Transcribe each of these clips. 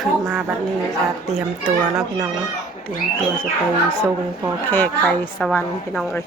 ขึ้นมาบัดนี้ก็เตรียมตัวเนาะพี่น้องเนาะเตรียมตัวจะไปส่งพอแขกไปสวรรค์พี่น้องเอ้ย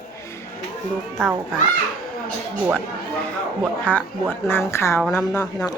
ลูกเต้าก็บวชพระบวชนางขาวนำเนาะพี่น้อง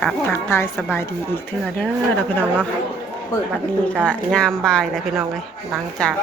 กับทักทายสบายดีอีกเทื่อเด้อเราพี่น้องเนาะเปิดบัดนี้ก็ยามบ่ายเลยพี่น้องเลยหลังจาก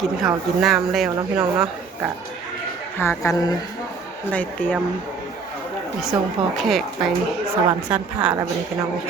กินข้าวกินน้ำแล้วเนาะพี่น้องเนาะก็พากันได้เตรียมไปส่งพ่อแขกไปสวรรค์ชั้นฟ้าแล้วบัดนี้พี่น้องเลย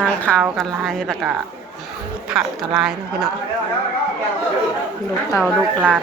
นางขาวกับลายแล้วก็ผักกับลายนะพี่น้องลูกเต่าลูกหลาน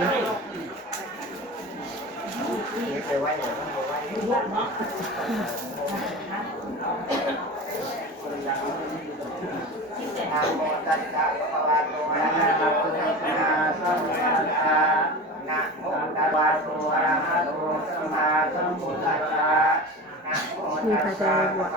มีพระเจ้าบวช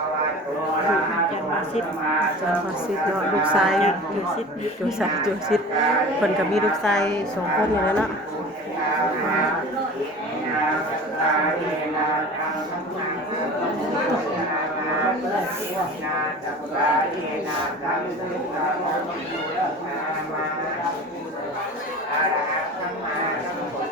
จันทร์วาสิทธิ์เนาะลูกชายโจสิทธิ์คนกับมีลูกชาย2 คนอยู่แล้วเนาะ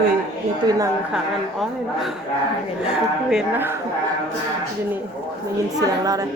ตุยนางขาอันอ้อยเนาะเห็นแล้วทุกเว้นนะอยู่นี่ได้ยินเสียงเราเลย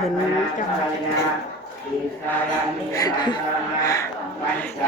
เห็นจัง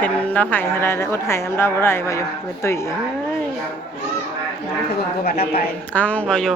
เป็นเราหายอะไรแล้วอดหายเราอะไรวะอยู่เป็นตุยคือผมก็บัดเอาไปอ้าววะอยู่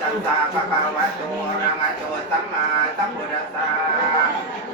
ตัสสะภะคะวะโตอะระหะโตสัมมาสัมพุทธัสสะ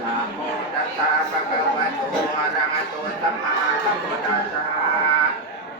นะโมตัสสะภะคะวะโตอะระหะโตสัมมาสัมพุทธัสสะ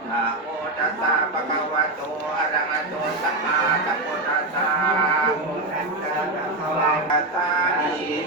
นะโมตัสสะภะคะวะโตอะระหะโตสัมมาสัมพุทธัสสะตัสสะภะคะวะโต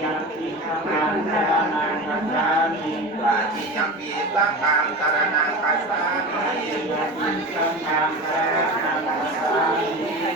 ยัมปิสังฆังสรณังคัจฉามิวะติยัมปิสังฆังสรณังคัจฉามิสังฆังสรณังคัจฉามิ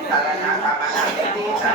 สรณะธรรมนังติสา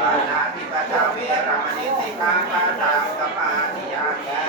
ปานาติปะทาเวรมณีสิกขาปะทังสมาธิยามิ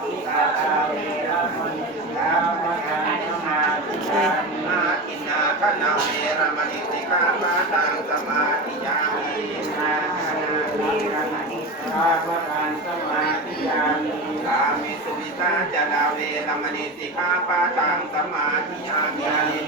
ติปะทาเวรมณีสิกขาปะทังสมาธิยามิอาทินนาคนะเวรมณีสิกขาปะทังสมาธิยามิอาคนะเวรมณีสิกขาปะทังสมาธิยามิกามิสุวิชาจาราเวรมณีสิกขาปะทังสมาธิยามิ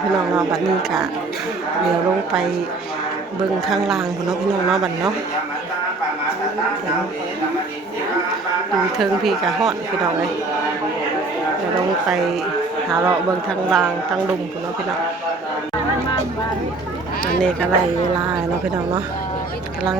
พี่น้องเนาะบัดนี้กะเดี๋ยวลงไปเบิ่งข้างล่างพี่น้องเนาะบัดเนาะดูเทิงพี่กะฮอดพี่น้องเลยเดี๋ยวลงไปหาเลาะเบิ่งทางล่างทางดุมพี่น้องอันนี้ก็ไล่เวลาเนาะพี่น้องเนาะกำลัง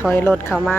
ถอยรถเข้ามา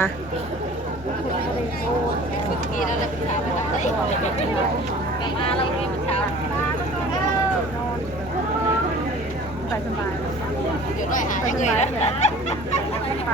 ไปสบายเดี๋ยวได้หาให้เงยนะไป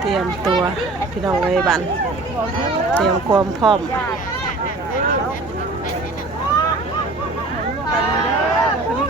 เตรียมตัวพี่น้องเลยบันเตรียมความพร้อม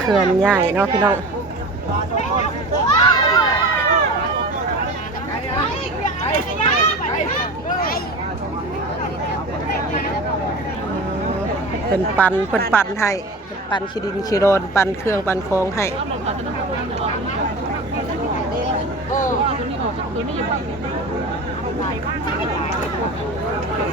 เขื่อนใหญ่เนาะพี่น้องเป็นปันให้ ปั่นขี้ดินขี้โรนปั่นเครื่องปั่นของให้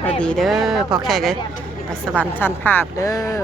สวัสดีเด้อพอแขกเลยไปสวรรค์ชั้นภาพเด้อ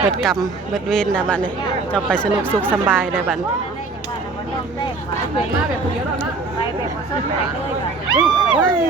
เบิดกรรมเบิดเวรนะบัดนี้เจ้าไปสนุกสุขสบายได้บัดโอ้ย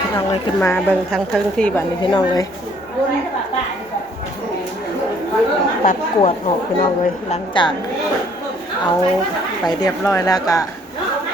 พี่น้องเลยขึ้นมาเบิ่งทางเทิงที่บ้านนี้พี่น้องเลยปัดกวดออกพี่น้องเลยหลังจากเอาไปเรียบร้อยแล้วก็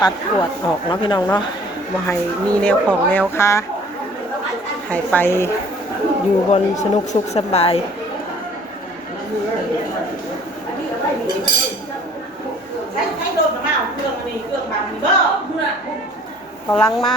ปัดกวดออกเนาะพี่น้องเนาะบ่ให้มีแนวของแนวค่าให้ไปอยู่บนสนุกสุขสบายกำลังมา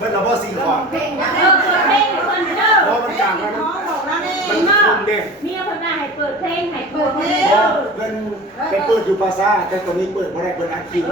เบิ้ลเราบ่สี่ของเพลงบ่มันจางแล้วมันคุมเด้ เมียคนน่ะให้เปิดเพลงให้เปิดเพลง เบิ้ลไปเปิดอยู่ภาษาแต่ตอนนี้เปิดบ่ได้เปิดอัดคลิป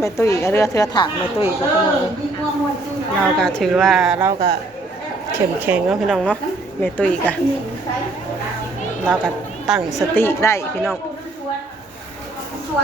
ไม่ตุ้ยก็เรือเทือถักไม่ตุ้ยก็พี่น้องเราก็ถือว่าเราก็เข้มแข็งเนาะพี่น้องเนาะไม่ตุ้ยก็เราก็ตั้งสติได้พี่น้องถือ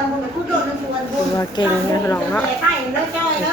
ว่าเก่งนะพี่น้องเนาะไม่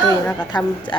ตุ้ยเราก็ทำใจ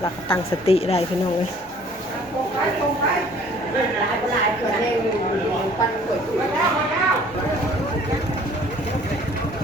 เราก็ตั้งสติได้พี่น้องเลย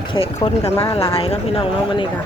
เขตคนกับมาหลายเนาะพี่น้องเนาะวันนี้ค่ะ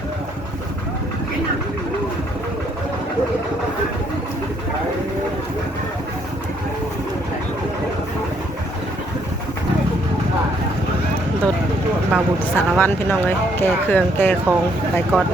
รถบาวบุตรสารวัตรพี่น้องเลยแก้เครื่องแก้ของไปก่อน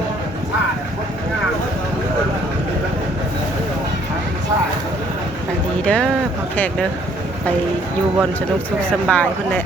ไปดีเด้อพอแขกเด้อไปอยู่บนสนุกสุขสบายเพิ่นแหละ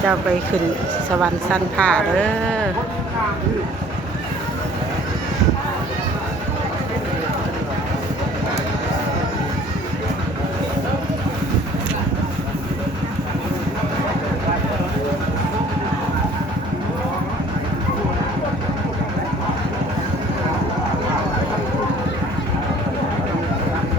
เจ้าไปขึ้นสวรรค์สั้นผ่าเด้อ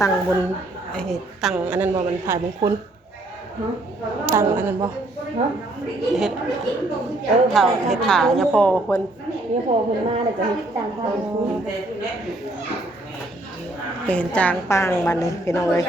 ตั้งบนไอ้ตั้งอันนั้นบ่มันถ่ายมงคลตั้งอันนั้นบ่เฮ็ดถ่าเฮ็ดถ่าเนี่ยพอเพิ่น เนี่ยพอคนมาเดี๋ยวจะให้ต่างกัน เป็นจางปางบัดนี้พี่น้องเอ้ย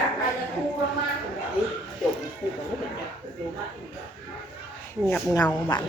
เงียบเงาบัด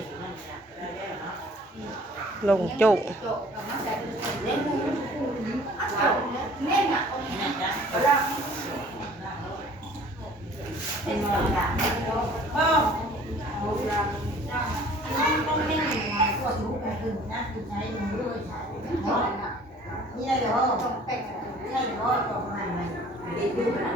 ลงโจ๊ก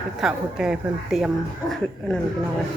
คือเฒ่าผู้แก่เพิ่นเตรียมคืออันนั้นพี่น้องเอ้ย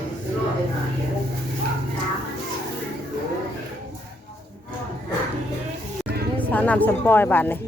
สาน้ำสมปอยบาดนี่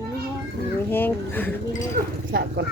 มีแห้งฉะก่อน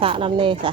สะน้ำเนสะ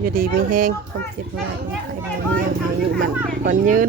อยู่ดีมีแห้งความเจ็บปวดใครมาเยี่ยมอายุมันก่อนยืน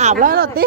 อาบแล้วหรอติ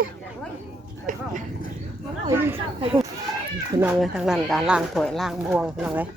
พี่น้องเลยทางนั้นการล้างถ้วยล้างบวงพี่น้องเลย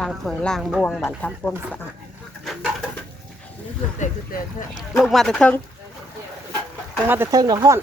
ล้างถ้วยล้างบวงบั่นทำความสะอาดลูกมาแต่เทิงลงมาแต่เทิงกับห้อน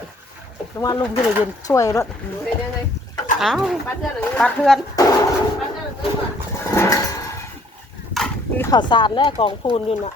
ลงมาลุงที่เรายืนช่วยรถอ้าวปัดเพื่อนมีข่าวสารแน่กองพูนอยู่น่ะ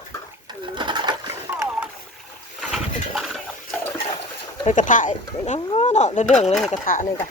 เฮ้ยกระทะเนาะเรื่องเลยกระทะนี่กัน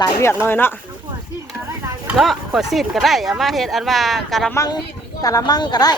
หลายเวียกหน่อยเนาะขวดซีนก็ได้เอามาเฮ็ดอันว่ากะละมังก็ได้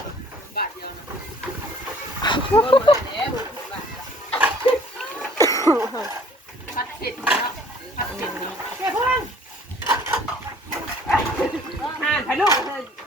ถ่ายรูป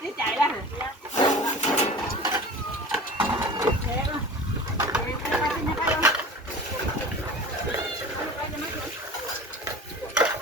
ดีใจแล้ว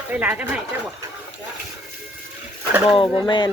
เวลาจะให้เจ้าบ่แม่น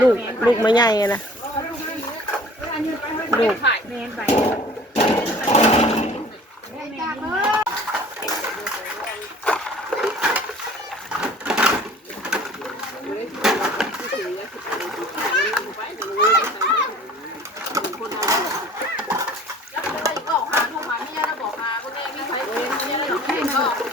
ลูกมาใหญ่นะลูกเมนไป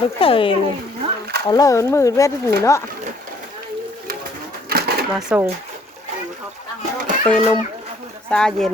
ลูกเตยนี่เอาเลยมันมืดเวทนี่เนาะมาส่งเปนมซาเย็น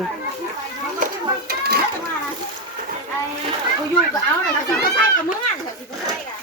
กูอยู่กับเอาเลยสิก็ใช่กับมึงอ่ะสิก็ใช่กัน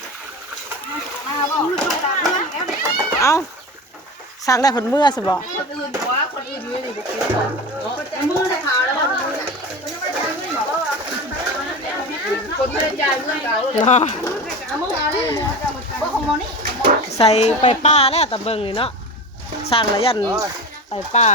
เอาสั่งได้ผลเมื่อสิบ่คนอื่นว่าคนอื่นนี่นี่บุกเก็ตมือในขาแล้วคนไม่ได้จ่ายเงินเขาเลยเนาะมืออะไรบ่ของมอนี่ใส่ไปป้าแล้วตะเบิงนี่เนาะสั่งแล้วยันไปป้า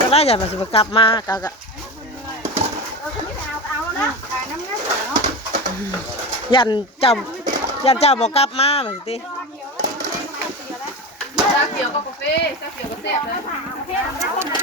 ก็ได้ยันมาสิมากลับมากะยันเจ้าบอกกลับมาเหมือนติชาเขียวกับกาแฟชาเขียวก็แซ่บนะกาแฟจะยังไง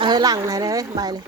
เฮ้ยหลังไหนเลยใบนี่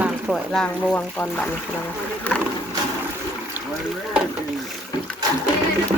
ล้างถ้วยล้างบวงก่อนบัดนี้นะ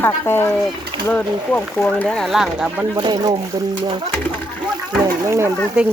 ผักแต่เลินกวงควงนี่นะล้างกับมันบ่ได้นมเป็นเน่นติ้ง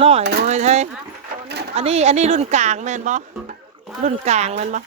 หน่อยโอ้ยเท่ อันนี้รุ่นกลางแม่นบ่รุ่นกลางแม่นบ่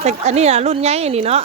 แต่อันนี้น่ะรุ่นใหญ่อันนี้เนาะ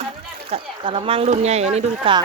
กะละมังรุ่นใหญ่อันนี้รุ่นกลาง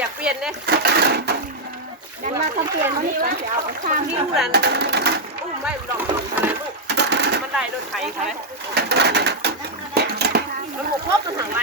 อยากเปลี่ยนเนี่ยนั่นมาเขาเปลี่ยนนี่ว่าจะเอาไปสร้างนิ้วนั่นอุ้มไม่ดอกอะไรลูกมันได้โดนไถไถมันหมกครบมันหางไร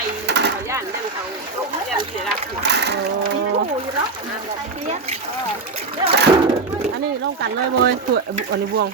เขาย่านยันเขาลูกยันเสียรักอยู่อยู่แล้วเสีย อันนี้ลงกันเลยเว้ยถั่วอันนี้บวง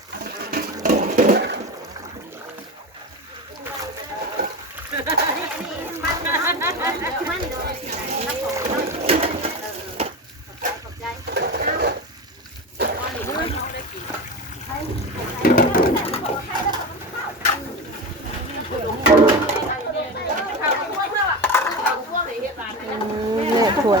นี่ถ้วย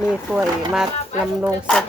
มีถ้วยมานำลงศพ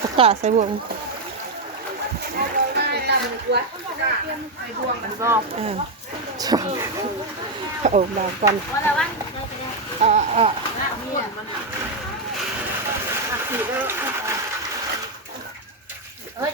ประกาศใส่บวงโอ้มากัน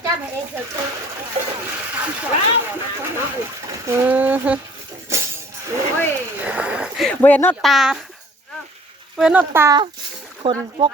จ้าไปเองเถอะเวนนตาเวนนตาคนพวก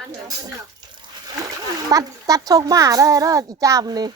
ตัดโชคมาได้เด้ออีจามนี่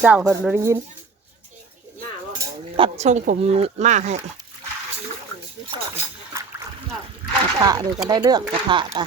เจ้าเพิ่นได้ยินตัดชงผมมาให้กระทะนี่ก็ได้เลือกกระทะอ่ะ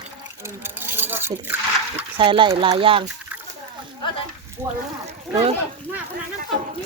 ใช้หลายอย่าง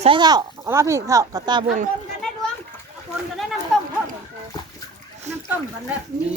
ใช้เท่าเอามาพี่เท่ากระตาบุงคนกันได้ดวงคนกันได้น้ำต้มทอดน้ำต้มกันแล้วนี่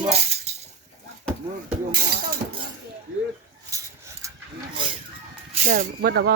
เดี๋ยวเบิดเอาไป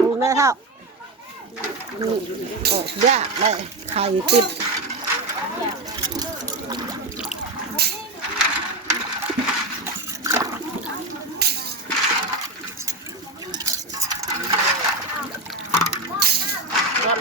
ดูได้เท่านี่โอ้ยากได้ไข่ติด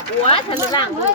หัวทันหลังเลย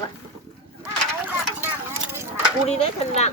กูนี่ได้ทันหลัง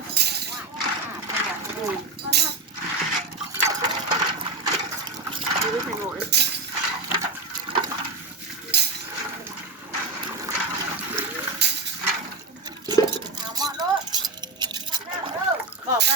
บอกได้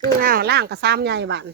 คือเงาล่างกระซ้ำใหญ่บ้าน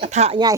กระทะใหญ่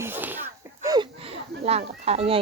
ล่างกระทะใหญ่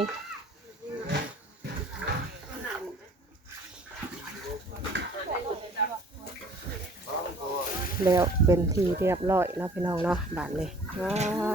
แล้วเป็นที่เรียบร้อยเนาะพี่น้องเนาะบ้านเลย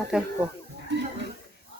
เจ้า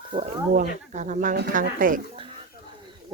ถ้วยบวงกะละมังทางแตก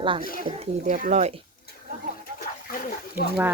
ล่างเป็นที่เรียบร้อยเห็นว่า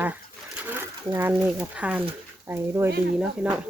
งานนี้ก็ผ่านไปด้วยดีเนาะพี่น้อง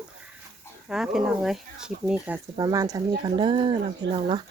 พี่น้องเลยคลิปนี้ก็สิประมาณจะมีกันเด้อเนาะพี่น้องเนาะ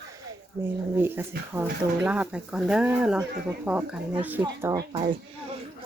เมลวีก็สิขอตัวลาไปก่อนเด้อเนาะที่พอกันในคลิปต่อไป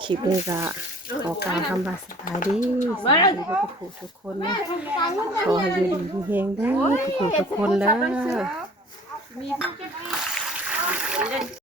คลิปนี้ก็ขอการทำบาสบายดีสวัสดีทุกคนนะขอให้อยู่ดีมีเฮงเด้อทุกคนเด้อ